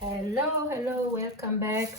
Hello, welcome back,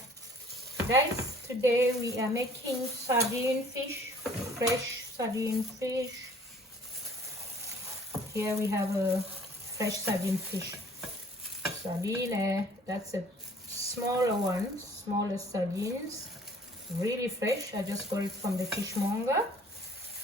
guys. Today we are making sardine fish, fresh sardine fish. Here we have a fresh sardine fish. Sardine, that's a smaller one, smallest sardines, really fresh. I just got it from the fishmonger.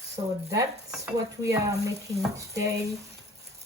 So that's what we are making today.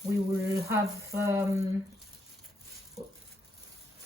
We will have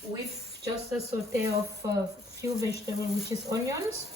with just a saute of a few vegetables, which is onions.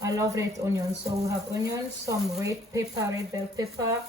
I love red onions, so we have onions, some red pepper, red bell pepper,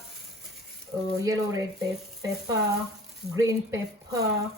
yellow red bell pepper, green pepper,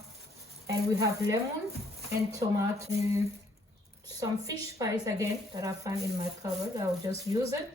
and we have lemon and tomato and some fish spice again that I found in my cupboard. I'll just use it.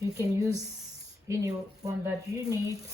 You can use any one that you need.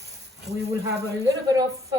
We will have a little bit of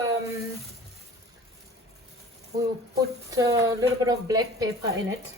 we'll put a little bit of black pepper in it,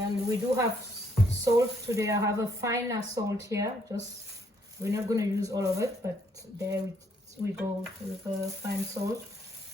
and we do have salt today. I have a finer salt here. Just we're not going to use all of it, but there we go with a fine salt.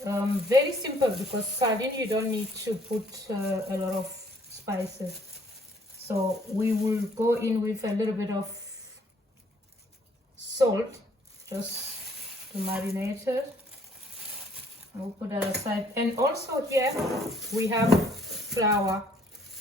Very simple, because sardine you don't need to put a lot of spices. So we will go in with a little bit of salt just to marinate it. We'll put that aside. And also here we have flour,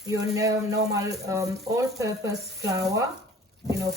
your normal all-purpose flour,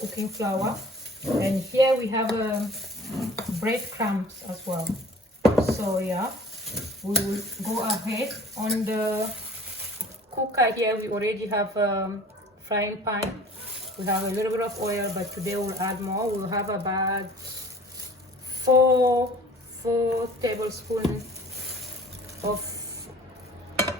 cooking flour. And here we have breadcrumbs as well. So yeah, we will go ahead on the cooker. Here we already have a frying pan. We have a little bit of oil, but today we'll add more. We'll have about 4 tablespoons of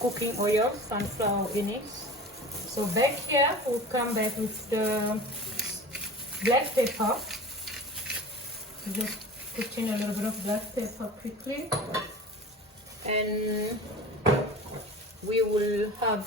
cooking oil, sunflower in it. So back here we'll come back with the black pepper. Just put in a little bit of black pepper quickly, and we will have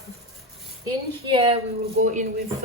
in here, we will go in with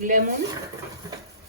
lemon.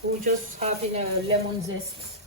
We'll just have in a lemon zest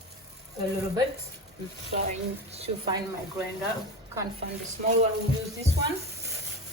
a little bit. I'm trying to find my grinder. Can't find the small one. We'll use this one.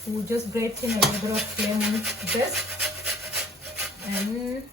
We'll just grate in a little bit of lemon zest, and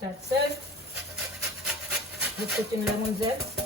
that's it. We'll put in lemon zest,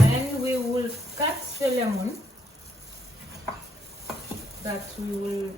and we will cut the lemon. That we will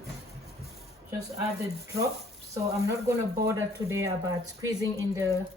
just add a drop. So I'm not going to bother today about squeezing in the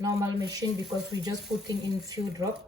normal machine, because we're just putting in few drops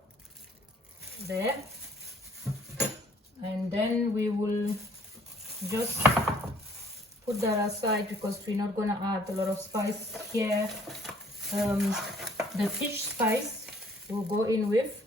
there. And then we will just put that aside, because we're not going to add a lot of spice here. The fish spice we'll go in with,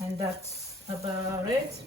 and that's about it.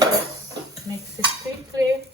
Just mix it quickly.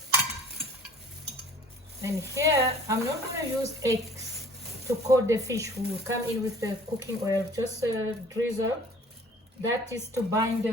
And here I'm not going to use eggs to coat the fish. We will come in with the cooking oil, just a drizzle. That is to bind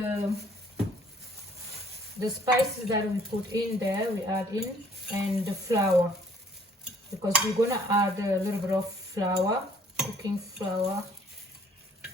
the spices that we put in there, we add in, and the flour, because we're going to add a little bit of flour, cooking flour,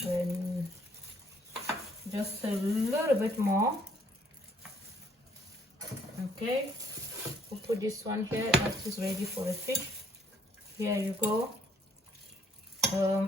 and just a little bit more. Okay, we'll put this one here. That is ready for the fish. Here you go.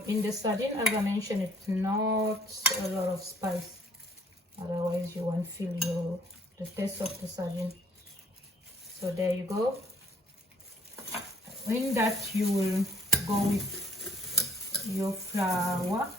In the sardine, as I mentioned, it's not a lot of spice, otherwise you won't feel the taste of the sardine. So there you go. In that you will go with your flour,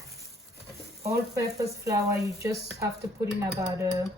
all-purpose flour. You just have to put in about a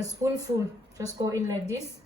spoonful. Just go in like this,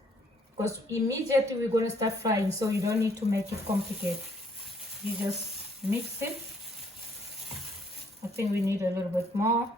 because immediately we're going to start frying, so you don't need to make it complicated. You just mix it. I think we need a little bit more.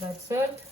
That's it.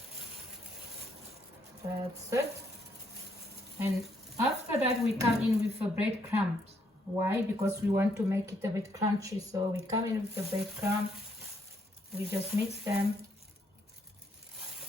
That's it. And after that we come in with the breadcrumbs. Why? Because we want to make it a bit crunchy, so we come in with the breadcrumbs. We just mix them.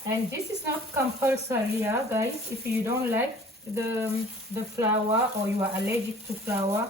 And this is not compulsory, yeah, guys. If you don't like the flour, or you are allergic to flour,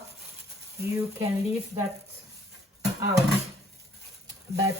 you can leave that out. But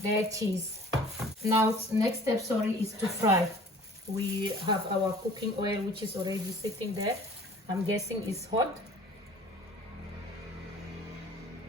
there it is. Now, next step, sorry, is to fry. We have our cooking oil, which is already sitting there. I'm guessing it's hot.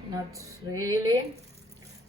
Not really.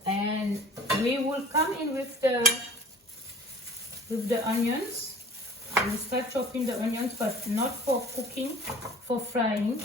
And we will come in with the onions. We'll start chopping the onions, but not for cooking, for frying.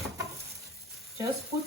Just put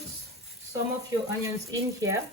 some of your onions in here.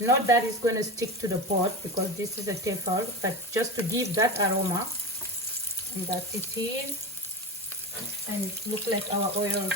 Not that it's going to stick to the pot because this is a tefal, but just to give that aroma. And that's it is. And it looks like our oil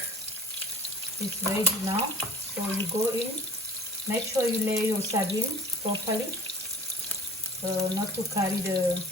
is ready now. So you go in. Make sure you lay your sardines properly, not to carry the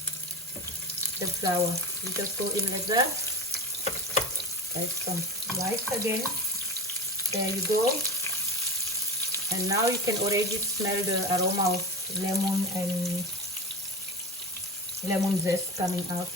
flour. You just go in like that. Like some rice again. There you go. And now you can already smell the aroma of lemon and lemon zest coming out.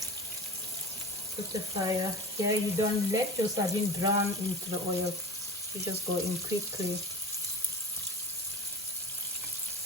Put the fire here. You don't let your sardine drown into the oil. You just go in quickly.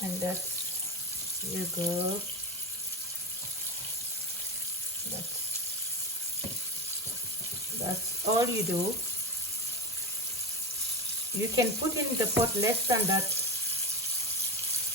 And that's, you go. That's all you do. You can put in the pot less than that,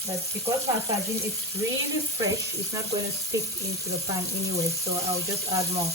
but because my sardine is really fresh, it's not going to stick into the pan anyway, so I'll just add more.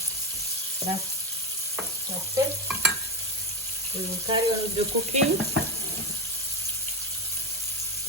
That's it. We will carry on with the cooking.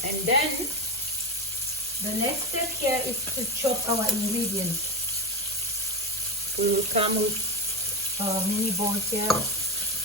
And then the next step here is to chop our ingredients. We will come with mini bowls here.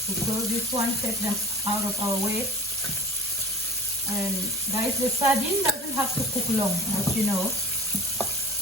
We close this one, take them out of our way. And guys, the sardine doesn't have to cook long, as you know.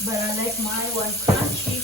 But I like my one crunchy.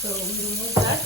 So we remove that.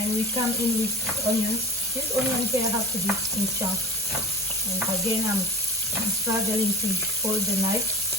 And we come in with onions. This onion here have to be in chunks. And again, I'm struggling to hold the knife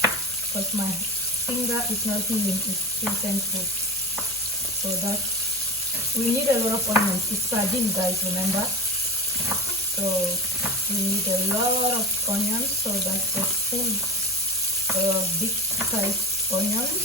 because my finger is not healing, it's still painful. So that's, we need a lot of onions. It's sardine, guys, remember? So we need a lot of onions. So that's a full big size onions.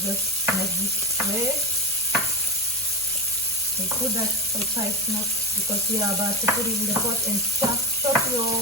Just make this way. We put that aside now because we are about to put it in the pot and chop your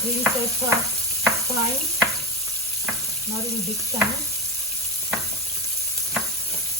green pepper fine, not in big chunks.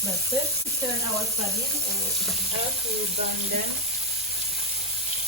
That's it. Turn our sardine as we burn them.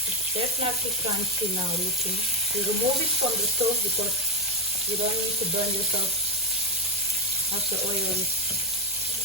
It's definitely crunchy now looking. You remove it from the stove because you don't need to burn yourself as the oil is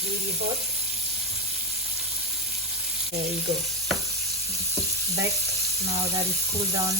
really hot. There you go. Back, now that is cooled down.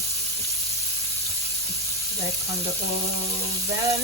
Back on the oven.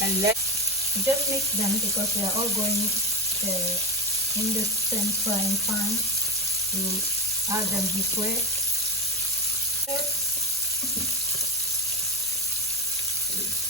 And let's just mix them because they are all going in the same frying pan. You add them this way.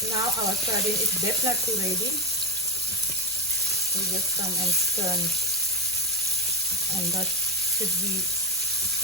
Now our sardine is definitely ready. We just come and turn it. And that should be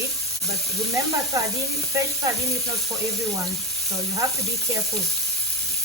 it. But remember, fresh sardine is not for everyone. So you have to be careful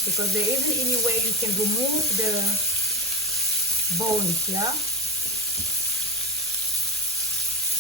because there isn't any way you can remove the bones, yeah?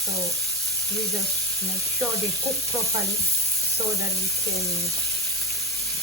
So you just make sure they cook properly so that you can,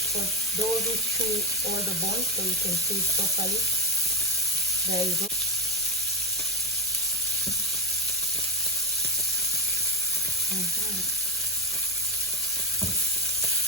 for those who chew all the bones, so you can chew it properly. There you go.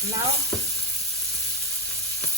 Now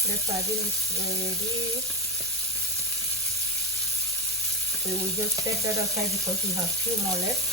the sardine is ready. We will just set that aside because we have a few more left.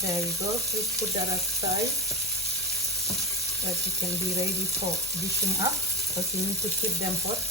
There you go. Please put that aside so that you can be ready for dishing up because you need to keep them hot.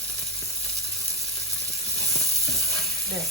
There.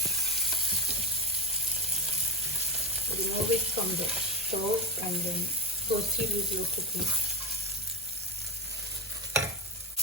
Remove it from the stove and then proceed with your cooking.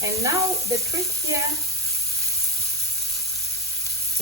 And now the trick here,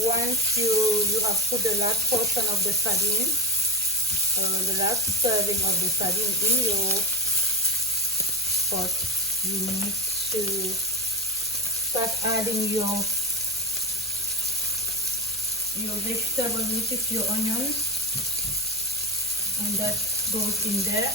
once you have put the last portion of the sardine the last serving of the sardine in your pot, you need to start adding your vegetables, which is your onions, and that goes in there.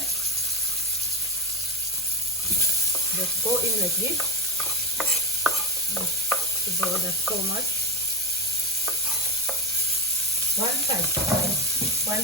Just go in like this. To go that so much. One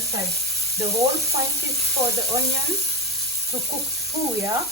side. The whole point is for the onions to cook through, yeah,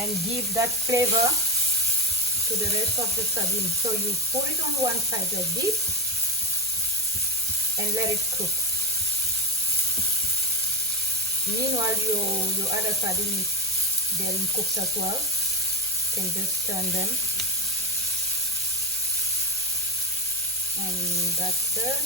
and give that flavor to the rest of the sardine. So you put it on one side like this and let it cook. Meanwhile, your other sardine is getting cooked as well. You can just turn them. And that's it.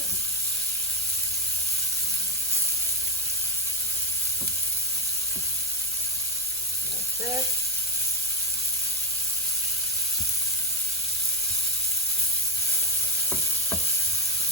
That's it.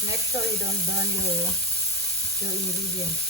Make sure you don't burn your ingredients.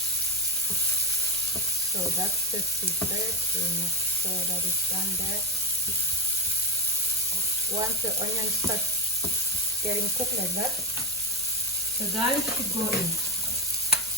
So that's the secret. You make sure that it's done there. Once the onions start getting cooked like that, the garlic should go in.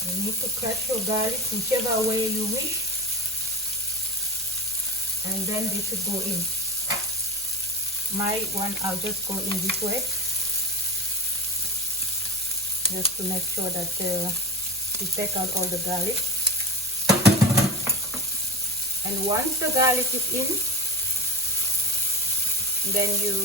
You need to crush your garlic whichever way you wish, and then they should go in. My one, I'll just go in this way, just to make sure that you take out all the garlic. And once the garlic is in, then you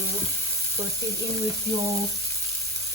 proceed in with your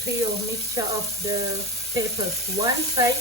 trio mixture of the peppers. One side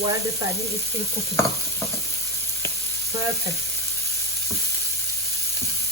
while the sardine is still cooking. Perfect.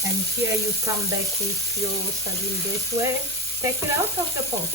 And here you come back with your sardine this way. Take it out of the pot.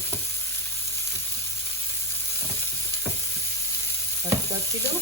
That's what you do.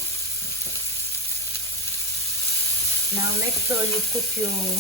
Now make sure you cook your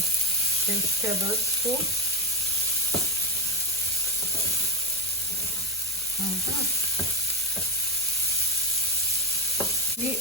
vegetables too.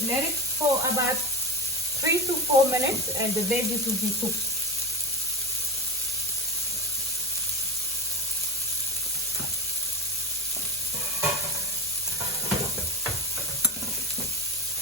Let it for about 3 to 4 minutes and the veggies will be cooked.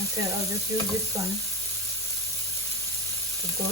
Okay, I'll just use this one to go.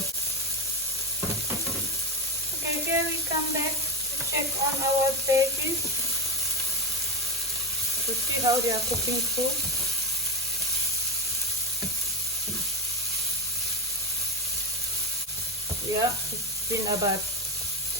Okay, here we come back to check on our veggies to see how they are cooking through. Yeah, it's been about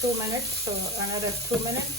2 minutes, so another 2 minutes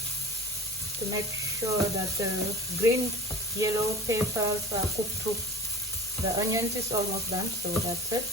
to make sure that the green yellow peppers are cooked through. The onions is almost done, so that's it.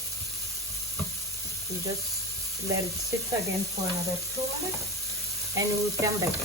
You just let it sit again for another 2 minutes and we'll come back.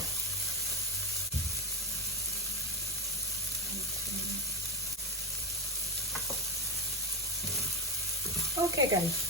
Okay guys,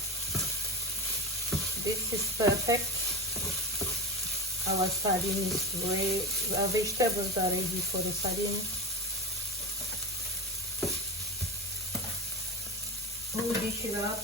this is perfect. Our sardine is ready. Our vegetables are ready for the sardine. We'll dish it up.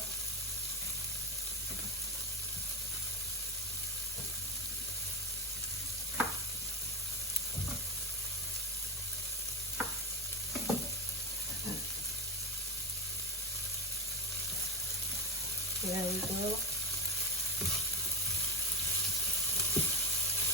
There we go.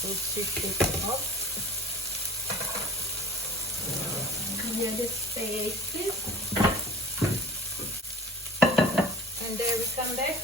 We'll switch it off. Clear the spaces. And there we come back.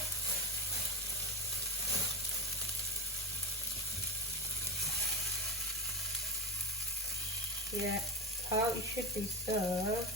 Yeah, how it should be served.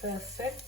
Perfect.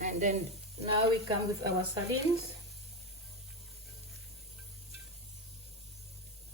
And then now we come with our sardines.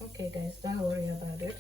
Okay guys, don't worry about it.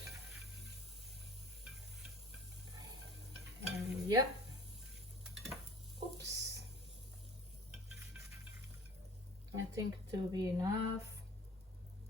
And yep. Oops. I think it will be enough.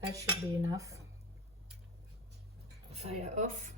That should be enough. Fire off.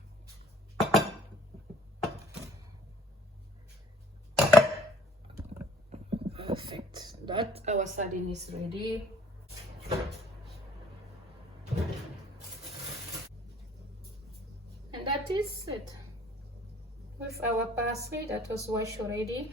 Perfect. That our sardine is ready. And that is it. With our parsley that was washed already.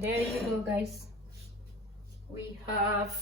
There you go, guys. We have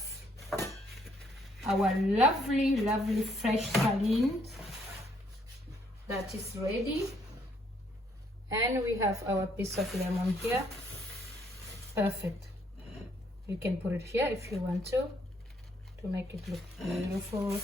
our lovely fresh sardines that is ready, and we have our piece of lemon here. Perfect. You can put it here if you want to make it look beautiful.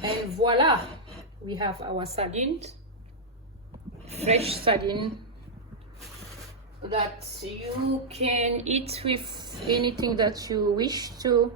And voila, we have our sardines, fresh sardine that you can eat with anything that you wish to,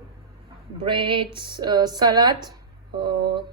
bread, salad, or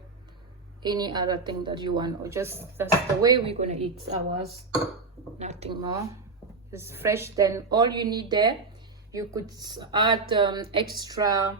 any other thing that you want, or just that's the way we're gonna eat ours, nothing more. It's fresh. Then all you need there, you could add extra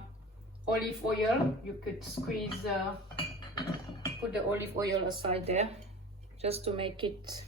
olive oil. You could squeeze, put the olive oil aside there just to make it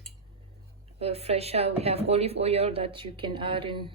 fresher. We have olive oil that you can add in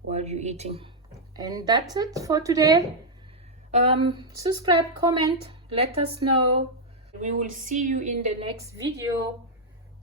while you're eating. And that's it for today. Subscribe, comment, let us know. We will see you in the next video.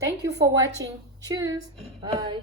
Thank you for watching. Cheers. Bye.